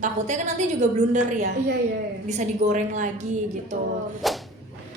Takutnya kan nanti juga blunder ya. Iya. Bisa digoreng lagi gitu.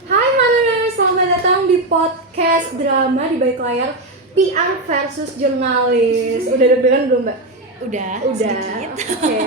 Hai Mariners, selamat datang di podcast drama di balik layar PR versus jurnalis. Udah deg-degan belum, Mbak? Udah. Sedikit. Oke.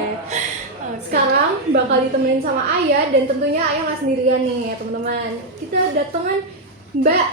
Sekarang bakal ditemenin sama Ayah, dan tentunya Ayah nggak sendirian nih teman-teman. Kita datangan Mbak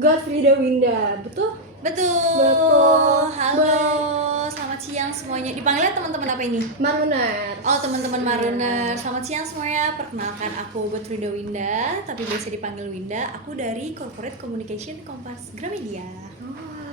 Godfrida Winda, betul? Betul. Halo. Selamat siang semuanya. Dipanggilnya teman-teman apa ini? Mariners. Oh, teman-teman Mariners. Selamat siang semuanya. Perkenalkan, aku Godfrida Winda, tapi biasa dipanggil Winda. Aku dari Corporate Communication Kompas Gramedia.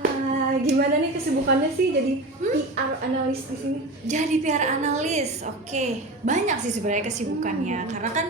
Wah, gimana nih kesibukannya sih jadi PR analis di sini? Jadi PR analis, oke. Banyak sih sebenarnya kesibukannya. Karena kan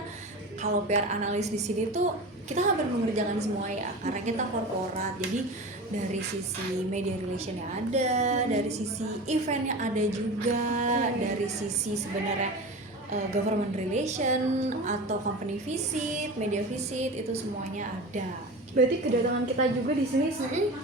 kalau PR analis di sini tuh kita hampir mengerjakan semua ya. Karena kita korporat. Jadi dari sisi media relationnya ada, dari sisi eventnya ada juga, dari sisi sebenarnya government relation atau company visit, media visit, itu semuanya ada. Berarti kedatangan kita juga di sini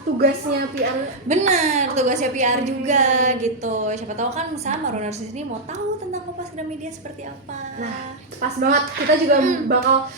tugasnya PR. Bener, tugasnya PR juga gitu. Siapa tahu kan misalnya Mariners di sini mau tahu tentang Kompas Gramedia seperti apa. Nah, pas banget, kita juga bakal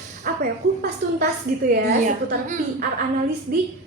kupas tuntas gitu ya seputar PR analis di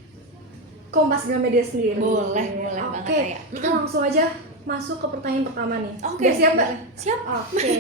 Kompas Gramedia sendiri. Boleh banget Oke, ya. kita langsung aja masuk ke pertanyaan pertama nih. Oke, Udah siap, Mbak? Siap. Oke.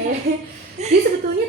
Jadi sebetulnya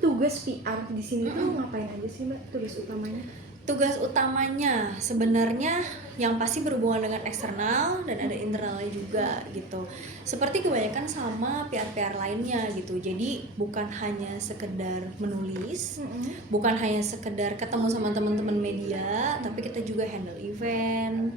tugas PR di sini tuh ngapain aja sih, Mbak? Tugas utamanya? Tugas utamanya sebenarnya yang pasti berhubungan dengan eksternal dan ada internalnya juga gitu. Seperti kebanyakan sama PR-PR lainnya gitu. Jadi bukan hanya sekedar menulis, bukan hanya sekedar ketemu sama teman-teman media, tapi kita juga handle event,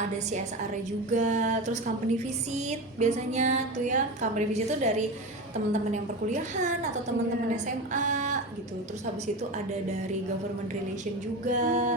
ada CSR juga, terus company visit biasanya tuh ya. Company visit tuh dari teman-teman yang perkuliahan atau teman-teman SMA gitu. Terus habis itu ada dari government relation juga,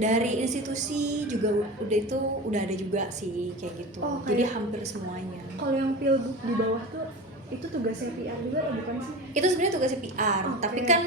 dari institusi juga udah ada juga sih kayak gitu. Jadi hampir semuanya. Kalau yang pilgub di bawah tuh itu tugasnya PR juga atau bukan sih? Itu sebenarnya tugasnya PR, tapi kan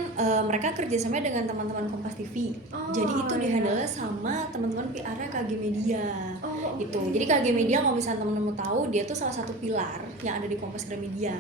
mereka kerjasama dengan teman-teman Kompas TV. Jadi itu dihandle sama teman-teman PR-nya KG Media. Gitu. Jadi KG Media kalau misalnya teman-teman tahu, dia tuh salah satu pilar yang ada di Kompas Gramedia.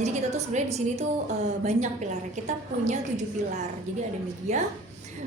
Jadi kita tuh sebenarnya di sini tuh banyak pilarnya. Kita punya 7 pilar. Jadi ada media,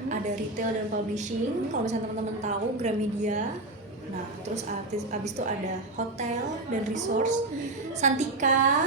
ada retail dan publishing. Kalau misalnya teman-teman tahu Gramedia. Nah, terus abis itu ada hotel dan resource, Santika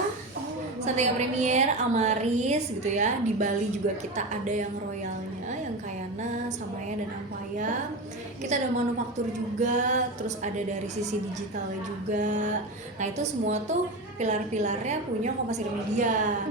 Premier, Amaris gitu ya. Di Bali juga kita ada yang royalnya, yang Kayana, Samaya dan Ampaya. Kita ada manufaktur juga, terus ada dari sisi digitalnya juga. Nah, itu semua tuh pilar-pilarnya punya Kompas Gramedia.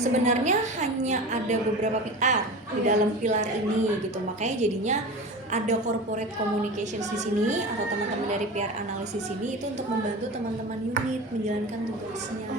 Sebenarnya hanya ada beberapa PR di dalam pilar ini gitu. Makanya jadinya ada corporate communications di sini atau teman-teman dari PR analisis sini itu untuk membantu teman-teman unit menjalankan tugasnya.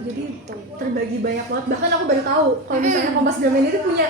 Jadi terbagi banyak banget. Bahkan aku baru tahu kalau misalnya Kompas Gramedia itu punya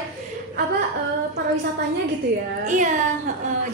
pariwisatanya gitu ya. Iya,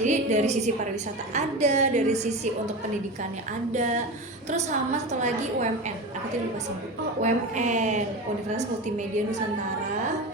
jadi dari sisi pariwisata ada, dari sisi untuk pendidikannya ada. Terus sama satu lagi UMN. Aku tadi lupa sebut. UMN, Universitas Multimedia Nusantara.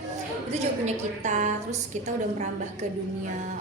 Itu juga punya kita. Terus kita udah merambah ke dunia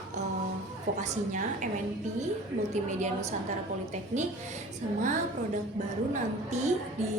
vokasinya MNP, Multimedia Nusantara Politeknik, sama produk baru nanti di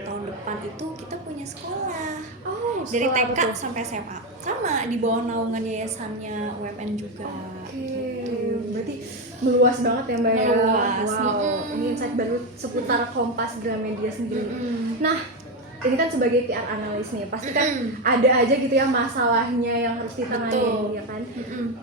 tahun depan itu kita punya sekolah. Dari TK sampai SMA. Sama di bawah naungan yayasannya UMN juga. Berarti meluas banget ya, Mbak. Meluas. Ini insight baru seputar Kompas Gramedia sendiri. Nah, ini kan sebagai PR analis nih, pasti kan ada aja gitu ya masalahnya yang harus ditangani, ya kan?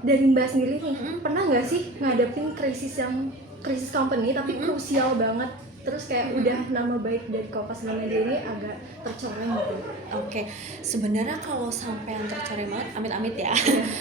Dari Mbak sendiri nih, pernah nggak sih ngadepin krisis company tapi krusial banget, terus kayak udah nama baik dari Kompas Gramedia ini agak tercoreng gitu? Oke, sebenarnya kalau sampai yang tercoreng banget, amit-amit ya,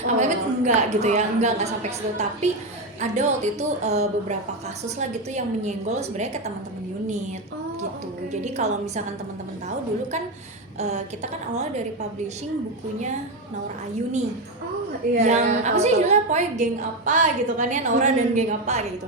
amit-amit enggak gitu ya, enggak sampai ke situ. Tapi ada waktu itu beberapa kasus lah gitu yang menyenggol sebenarnya ke teman-teman unit gitu. Jadi kalau misalkan teman-teman tahu dulu kan kita kan awalnya dari publishing bukunya Naura Ayu nih. Yang apa sih judulnya, pokoknya geng apa gitu kan ya, Naura dan geng apa kayak gitu.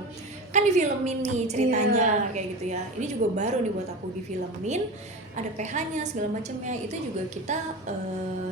Kan difilmin nih ceritanya kayak gitu ya. Ini juga baru nih buat aku, difilmin, ada PH-nya segala macamnya. Itu juga kita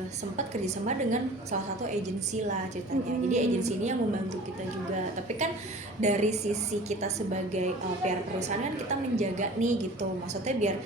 sempat kerjasama dengan salah satu agensi lah ceritanya. Jadi agensi ini yang membantu kita juga. Tapi kan dari sisi kita sebagai PR perusahaan kan kita menjaga nih gitu. Maksudnya biar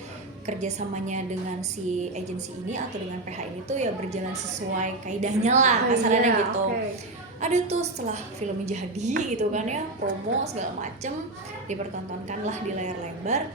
kerjasamanya dengan si agensi ini atau dengan PH ini tuh ya berjalan sesuai kaidahnya lah kasarannya gitu. Ada tuh setelah filmnya jadi gitu kan ya, promo segala macem, dipertontonkan lah di layar lebar.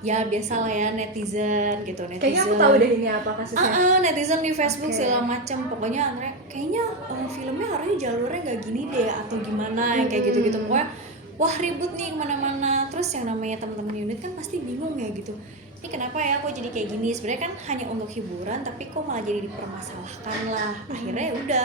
Ya biasa lah ya netizen gitu, netizen. Kayaknya aku tahu deh ini apa kasusnya. Netizen di Facebook segala macem, pokoknya kayaknya filmnya harusnya jalurnya nggak gini deh atau gimana kayak gitu-gitu, pokoknya wah ribut nih kemana-mana. Terus yang namanya teman-teman unit kan pasti bingung ya gitu, ini kenapa ya kok jadi kayak gini, sebenarnya kan hanya untuk hiburan tapi kok malah jadi dipermasalahkan lah. Akhirnya ya udah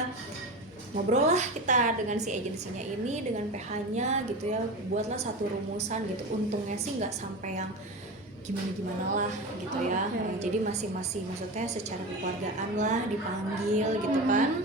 ngobrol lah kita dengan si agensinya ini, dengan PH-nya gitu ya, buatlah satu rumusan gitu. Untungnya sih nggak sampai yang gimana lah gitu ya. Jadi masih maksudnya secara kekeluargaan lah dipanggil gitu kan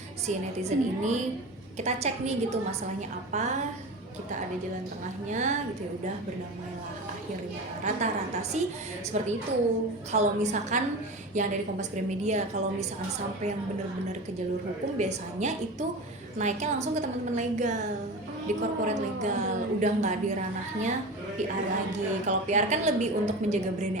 si netizen ini, kita cek nih gitu masalahnya apa, kita ada jalan tengahnya gitu ya, udah berdamailah akhirnya. Rata-rata sih seperti itu kalau misalkan yang dari Kompas Gramedia. Kalau misalkan sampai yang benar-benar ke jalur hukum, biasanya itu naiknya langsung ke teman-teman legal, di corporate legal, udah nggak di ranahnya PR lagi. Kalau PR kan lebih untuk menjaga brandnya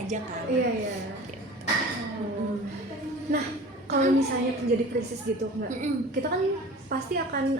aja kan. Iya. Nah, kalau misalnya terjadi krisis gitu, Mbak, kita kan pasti akan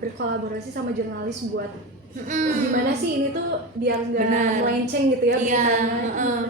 berkolaborasi sama jurnalis buat gimana sih ini tuh biar nggak melenceng gitu ya beritanya.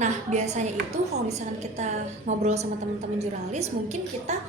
Nah biasanya itu kalau misalkan kita ngobrol sama teman-teman jurnalis, mungkin kita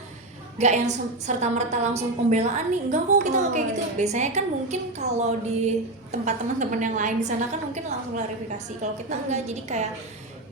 nggak yang serta-merta langsung pembelaan nih, enggak kok kita nggak kayak gitu. Biasanya kan mungkin kalau di tempat teman-teman yang lain di sana kan mungkin langsung klarifikasi. Kalau kita enggak, jadi kayak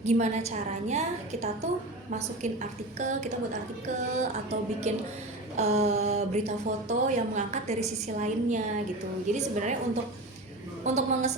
gimana caranya kita tuh masukin artikel, kita buat artikel atau bikin berita foto yang mengangkat dari sisi lainnya gitu. Jadi sebenarnya untuk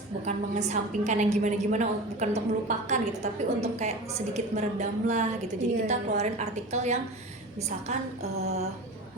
bukan mengesampingkan yang gimana-gimana, bukan untuk melupakan gitu, tapi untuk kayak sedikit meredam lah gitu. Jadi kita keluarin artikel yang misalkan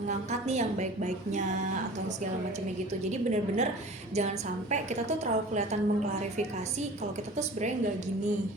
mengangkat nih yang baik-baiknya atau segala macamnya gitu. Jadi benar-benar jangan sampai kita tuh terlalu kelihatan mengklarifikasi kalau kita tuh sebenarnya nggak gini.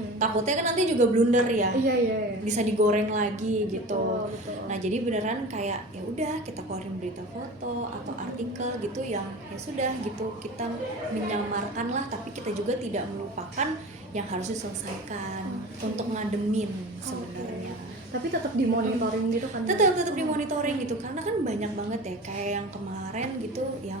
Takutnya kan nanti juga blunder ya. Iya. Bisa digoreng lagi gitu. Betul. Nah jadi beneran kayak ya udah kita keluarin berita foto atau artikel gitu yang ya sudah gitu, kita menyamarkan lah, tapi kita juga tidak melupakan yang harus diselesaikan untuk ngademin sebenarnya. Tapi tetap dimonitoring gitu kan? Tetap dimonitoring gitu, karena kan banyak banget ya kayak yang kemarin gitu yang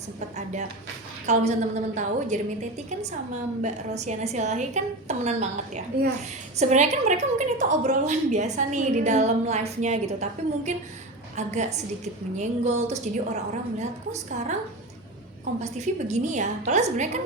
sempat ada, kalau misalnya teman-teman tahu Jeremy Teti kan sama Mbak Rosiana Silahi kan temenan banget ya. Iya. Sebenarnya kan mereka mungkin itu obrolan biasa nih di dalam live-nya gitu, tapi mungkin agak sedikit menyenggol, terus jadi orang-orang melihat kok sekarang Kompas TV begini ya. Padahal sebenarnya kan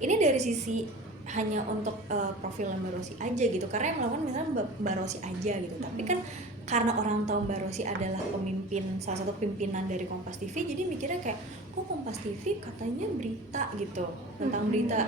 ini dari sisi hanya untuk profil Mbak Rosi aja gitu, karena yang melakukan misalnya Mbak Rosi aja gitu. Tapi kan karena orang tahu Mbak Rosi adalah pemimpin, salah satu pimpinan dari Kompas TV, jadi mikirnya kayak kok Kompas TV katanya berita gitu, tentang berita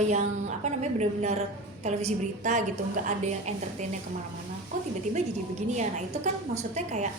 yang benar-benar televisi berita gitu, nggak ada yang entertainnya kemana-mana, kok tiba-tiba jadi begini ya. Nah itu kan maksudnya kayak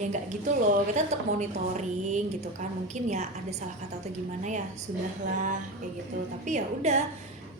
ya nggak gitu loh, kita tetap monitoring gitu kan. Mungkin ya ada salah kata atau gimana ya sudahlah kayak gitu, tapi ya udah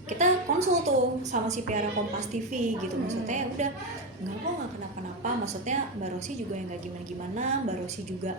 kita konsul tuh sama si PR Kompas TV gitu. Maksudnya ya udah nggak kenapa-napa, maksudnya Mbak Rosi juga yang nggak gimana-gimana, Mbak Rosi juga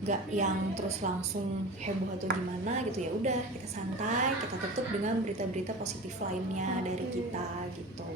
nggak yang terus langsung heboh atau gimana gitu. Ya udah kita santai, kita tutup dengan berita-berita positif lainnya dari kita gitu.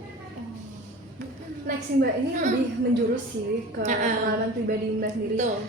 Next sih Mbak, ini lebih menjurus sih ke pengalaman pribadi Mbak sendiri. Betul.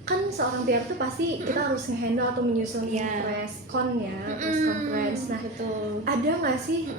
Kan seorang PR tuh pasti kita harus nge-handle atau menyusun press conference. Nah itu ada nggak sih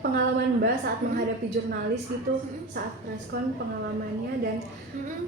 pengalaman Mbak saat menghadapi jurnalis gitu, saat press con, pengalamannya, dan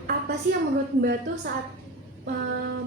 apa sih yang menurut Mbak tuh saat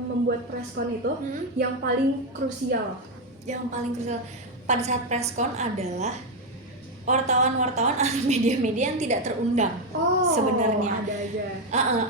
membuat press con itu yang paling krusial? Yang paling krusial pada saat press con adalah wartawan-wartawan atau media-media yang tidak terundang. Sebenarnya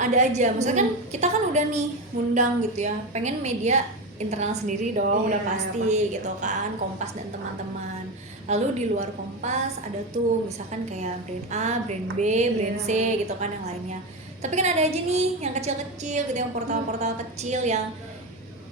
ada aja. Maksudnya kan kita kan udah nih ngundang gitu ya, pengen media internal sendiri dong, udah pasti gitu kan, Kompas dan teman-teman. Lalu di luar Kompas ada tuh misalkan kayak brand A, brand B, brand C gitu kan, yang lainnya. Tapi kan ada aja nih yang kecil-kecil gitu, yang portal-portal kecil yang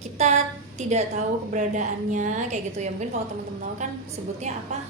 kita tidak tahu keberadaannya kayak gitu ya. Mungkin kalau teman-teman tahu kan sebutnya apa,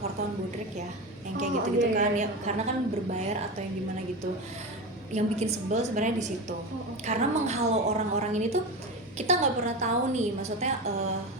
wartawan bodrek ya, yang kayak gitu kan ya, karena kan berbayar atau yang gimana gitu. Yang bikin sebel sebenarnya di situ, karena menghalau orang-orang ini tuh kita nggak pernah tahu nih, maksudnya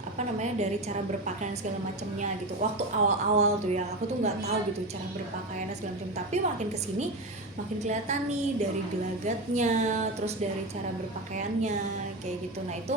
apa namanya, dari cara berpakaian segala macamnya gitu. Waktu awal-awal tuh ya aku tuh nggak tahu gitu cara berpakaian segala macam, tapi makin kesini makin kelihatan nih dari gelagatnya, terus dari cara berpakaiannya kayak gitu. Nah itu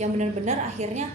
yang benar-benar akhirnya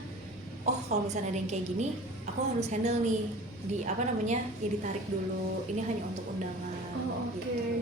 oh kalau misalnya ada yang kayak gini aku harus handle nih, di apa namanya ya, ditarik dulu, ini hanya untuk undangan.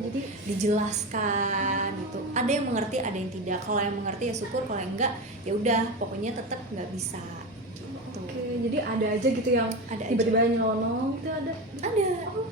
Jadi dijelaskan gitu, ada yang mengerti ada yang tidak, kalau yang mengerti ya syukur, kalau yang enggak ya udah pokoknya tetap nggak bisa gitu. Jadi ada aja gitu yang ada tiba-tiba nyelonong gitu,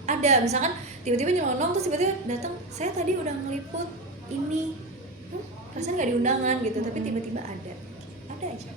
ada misalkan tiba-tiba nyelonong terus tiba-tiba datang, saya tadi udah ngeliput ini, perasaan nggak diundangan gitu, tapi tiba-tiba ada aja.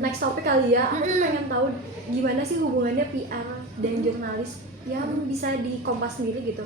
Next topik kali ya, aku tuh pengen tahu gimana sih hubungannya PR dan jurnalis yang bisa di Kompas sendiri gitu.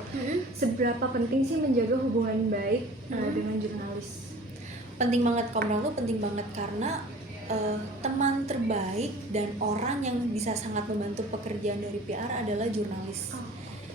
Seberapa penting sih menjaga hubungan baik dengan jurnalis? Penting banget, kalau menurut penting banget, karena teman terbaik dan orang yang bisa sangat membantu pekerjaan dari PR adalah jurnalis.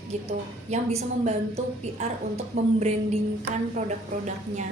Gitu, yang bisa membantu PR untuk membrandingkan produk-produknya.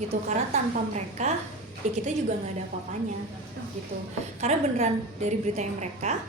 Gitu, karena tanpa mereka ya kita juga nggak ada apa-apanya gitu. Karena beneran dari berita yang mereka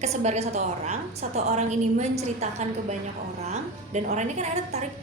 kesebar ke satu orang ini menceritakan ke banyak orang, dan orang ini kan akhirnya tarik,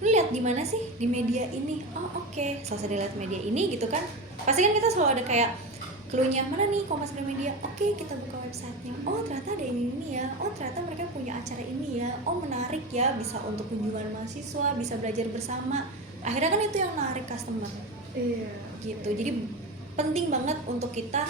lu lihat di mana sih di media ini, oh oke. Selesai dilihat media ini gitu kan, pasti kan kita selalu ada kayak clue-nya, mana nih Kompas Gramedia, oke kita buka websitenya, oh ternyata ada ini ya, oh ternyata mereka punya acara ini ya, oh menarik ya, bisa untuk kunjungan mahasiswa, bisa belajar bersama. Akhirnya kan itu yang menarik customer. Gitu, jadi penting banget untuk kita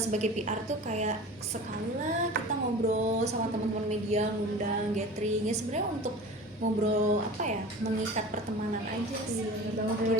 sebagai PR tuh kayak sekali lah kita ngobrol sama teman-teman media, ngundang gathering ya, sebenarnya untuk ngobrol apa ya, mengikat pertemanan aja sih, bangun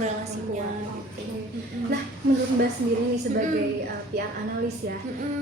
relasinya gitu. Nah menurut Mbak sendiri nih sebagai PR analis ya,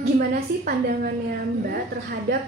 gimana sih pandangannya Mbak terhadap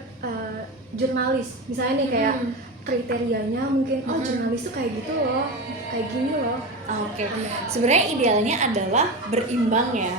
jurnalis, misalnya nih kayak kriterianya mungkin, oh jurnalis tuh kayak gitu loh, kayak gini loh. Oke. Sebenarnya idealnya adalah berimbang ya.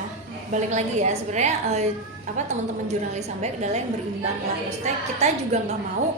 Balik lagi ya, sebenarnya teman-teman jurnalis yang baik adalah yang berimbang lah. Maksudnya kita juga nggak mau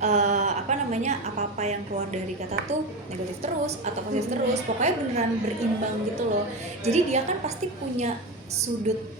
apa-apa yang keluar dari kata tuh negatif terus atau positif terus. Pokoknya beneran berimbang gitu loh. Jadi dia kan pasti punya sudut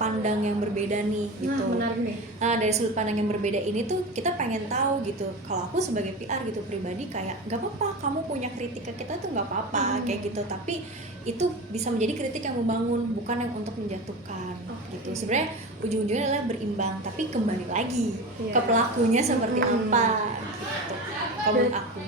pandang yang berbeda nih gitu. Menarik nih. Dari sudut pandang yang berbeda ini tuh kita pengen tahu gitu. Kalau aku sebagai PR gitu pribadi kayak nggak apa-apa kamu punya kritik ke kita tuh nggak apa-apa kayak gitu. Tapi itu bisa menjadi kritik yang membangun, bukan yang untuk menjatuhkan gitu. Sebenarnya ujung-ujungnya adalah berimbang, tapi kembali lagi ke pelakunya seperti apa gitu. Kalau aku.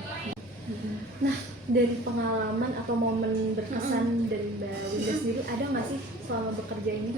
Nah dari pengalaman atau momen berkesan dari Mbak Winda sendiri, ada nggak sih selama bekerja ini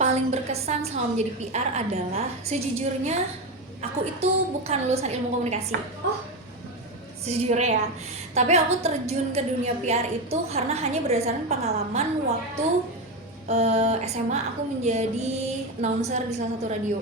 paling berkesan selama menjadi PR adalah sejujurnya aku itu bukan lulusan ilmu komunikasi. Sejujurnya ya, tapi aku terjun ke dunia PR itu karena hanya berdasarkan pengalaman waktu SMA aku menjadi announcer di salah satu radio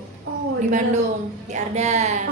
di Bandung, di Ardan.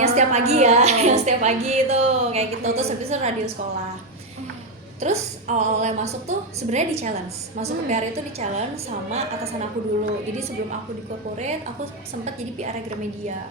Yang setiap pagi ya, yang setiap pagi itu kayak gitu. Terus habis itu radio sekolah. Terus awal-awalnya masuk tuh sebenarnya di challenge, masuk ke PR itu di challenge sama atasan aku dulu. Jadi sebelum aku di corporate, aku sempat jadi PR Gramedia.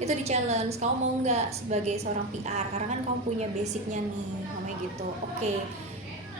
Itu di challenge, kamu mau nggak sebagai seorang PR? Karena kan kamu punya basicnya nih, namanya gitu. Oke,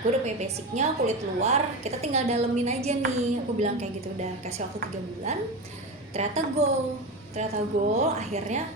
gue udah punya basicnya, kulit luar, kita tinggal dalemin aja nih. Aku bilang kayak gitu, udah kasih waktu 3 bulan. Ternyata goal, akhirnya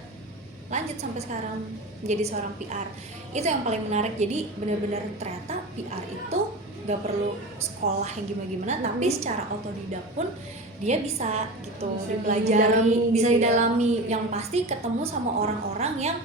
lanjut sampai sekarang menjadi seorang PR. Itu yang paling menarik. Jadi benar-benar ternyata PR itu gak perlu sekolah yang gimana-gimana, tapi secara otodidak pun dia bisa gitu, dipelajari, bisa didalami. Yang pasti ketemu sama orang-orang yang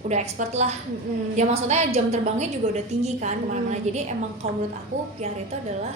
udah expert lah. Ya maksudnya jam terbangnya juga udah tinggi kan kemana-mana. Jadi emang kalau menurut aku PR itu adalah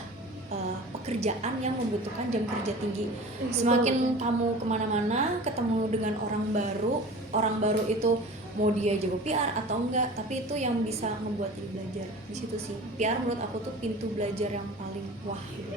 pekerjaan yang membutuhkan jam kerja tinggi. Semakin kamu kemana-mana ketemu dengan orang baru itu mau dia jago PR atau enggak, tapi itu yang bisa membuat dia belajar. Di situ sih PR menurut aku tuh pintu belajar yang paling wah gitu.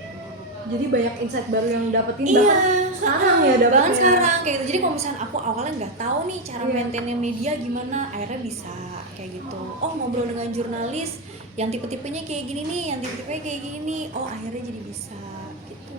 Jadi banyak insight baru yang dapetin bahkan sekarang ya dapetnya. Bahkan sekarang kayak gitu. Jadi kalau misalnya aku awalnya nggak tahu nih cara maintainnya media gimana, akhirnya bisa kayak gitu. Oh ngobrol dengan jurnalis yang tipe-tipenya kayak gini nih, yang tipe-tipenya kayak gini, oh akhirnya jadi bisa gitu.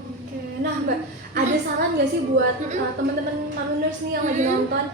Nah Mbak, ada saran nggak sih buat teman-teman Maruners nih yang lagi nonton,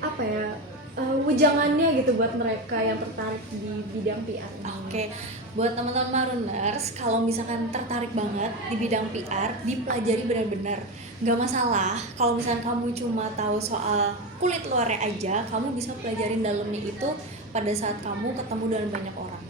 apa ya, wejangannya gitu buat mereka yang tertarik di bidang PR? Oke, buat teman-teman Marooners, kalau misalkan tertarik banget di bidang PR, dipelajari benar-benar. Nggak masalah kalau misalkan kamu cuma tahu soal kulit luarnya aja, kamu bisa pelajarin dalamnya itu pada saat kamu ketemu dengan banyak orang.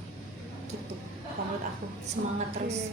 Gitu, menurut aku. Semangat terus.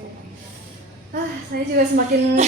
Saya juga semakin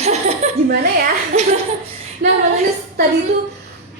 gimana ya. Nah, Marooners, tadi tuh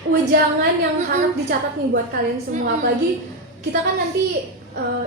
wejangan yang harap dicatat nih buat kalian semua, apalagi kita kan nanti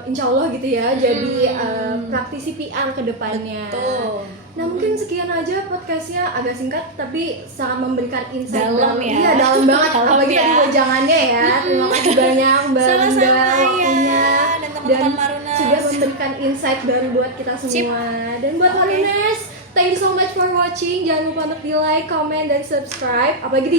insya Allah gitu ya jadi praktisi PR ke depannya. Betul. Nah, mungkin sekian aja podcastnya, agak singkat tapi sangat memberikan insight Dalam ya. Iya, dalam banget. Dalam Apalagi ya. tadi wejangannya ya. Terima kasih banyak Mbak Linda Sama-sama ya. waktunya Dan teman-teman Marooners. sudah memberikan insight baru buat kita semua. Dan buat Marooners, thank you so much for watching. Jangan lupa untuk di like, comment, dan subscribe. Apalagi di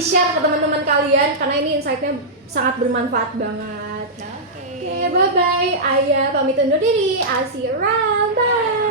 share ke teman-teman kalian karena ini insightnya sangat bermanfaat banget. Oke, bye-bye. Aya pamit undur diri. I'll see you around. Bye.